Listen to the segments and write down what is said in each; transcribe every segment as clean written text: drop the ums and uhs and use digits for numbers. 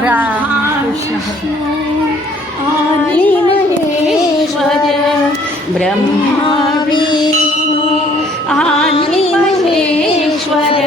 विष्णू आणि महेश्वर ब्रह्मा विष्णू आणि महेश्वर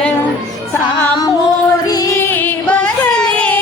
सामोरी बसले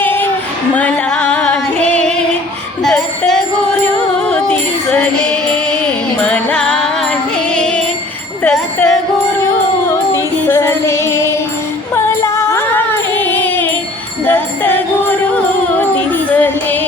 मला हे दत्त गुरु दिसले मला हे दत्त गुरु दिसले मला हे दत्त गुरु दिसले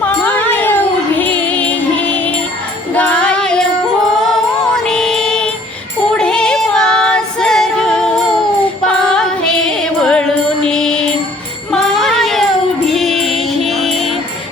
माय उभी गाय होणे पुढे वासरू पाहे वळुनी माय उभी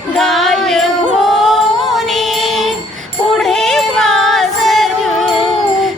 गाय होणे पुढे वासरू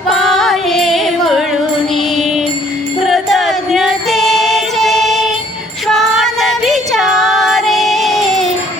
पाहे वळुनी कृतज्ञतेचे श्वान विचारे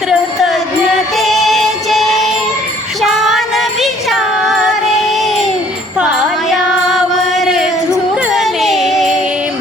कृतज्ञतेचे शान विचारे पायावर झुकले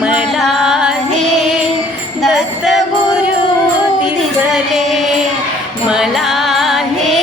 मला हे दत्त गुरु दिसले मला हे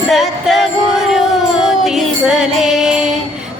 दत्त गुरु दिसले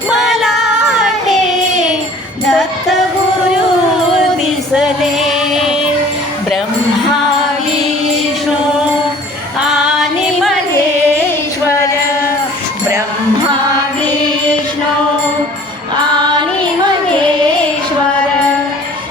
मला हे दत्त गुरु दिसले ब्रह्मा विष्णू आणि महेश्वर ब्रह्मा विष्णू आणि महेश्वर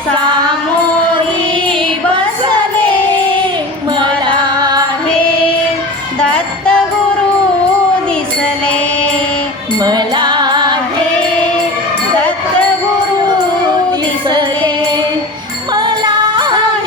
सामोरी बसले मला हे दत्त गुरु दिसले मला हे दत्त गुरु दिसले मला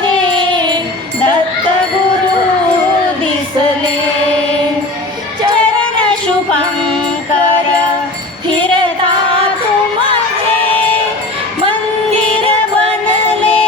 हे दत्त गुरु दिसले चरण शुभंकर फिरता तुमचे मंदिर बनले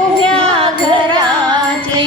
उभ्या घराचे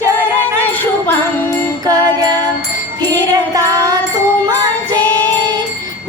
चरण शुभंकर फिरता तुमचे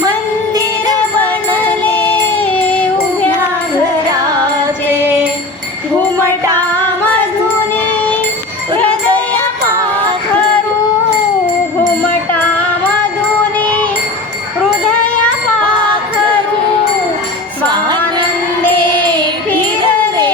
मंदिर बनले उभ्या घराचे घुमटा मधुनी हृदय पाखरू घुमटा मधुनी हृदय पाखरू स्वानंदे फिरले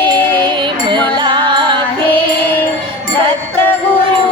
मला हे दत्त गुरु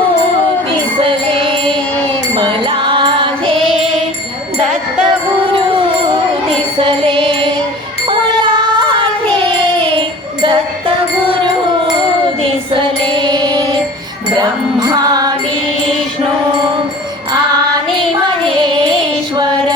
दिसले मला हे दत्त गुरु दिसले मला हे दत्त गुरु दिसले ब्रह्मा विष्णू आणि महेश्वर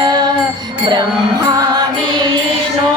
ब्रह्मा विष्णू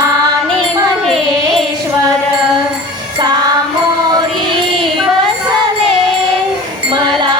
आणि महेश्वर सामोरी बसले मला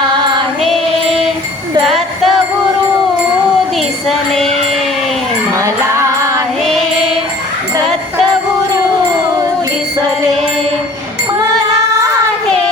हे दत्त गुरु दिसले मला हे दत्त गुरु दिसले मला हे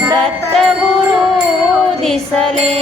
दत्त गुरु दिसले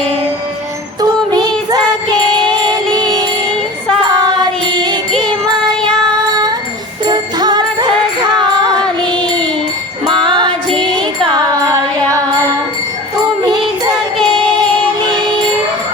तुम्हीच केली सारी किमया कृतार्थ झाली माझी काया तुम्हीच केली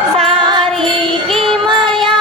सारी किमया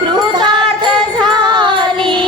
कृतार्थ झाली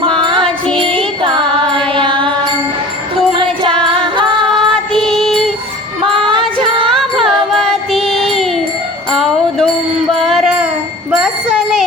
माझी काया तुमच्या हाती माझ्या भवती औदुंबर बसले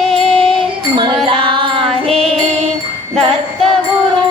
मला हे दत्त गुरु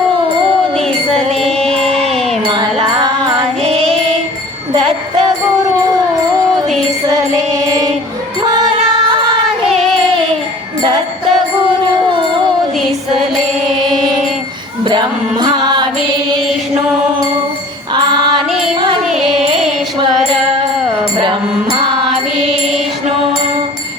दिसले मला हे दत्त गुरु दिसले मला हे दत्त गुरु दिसले ब्रह्मा विष्णू आणि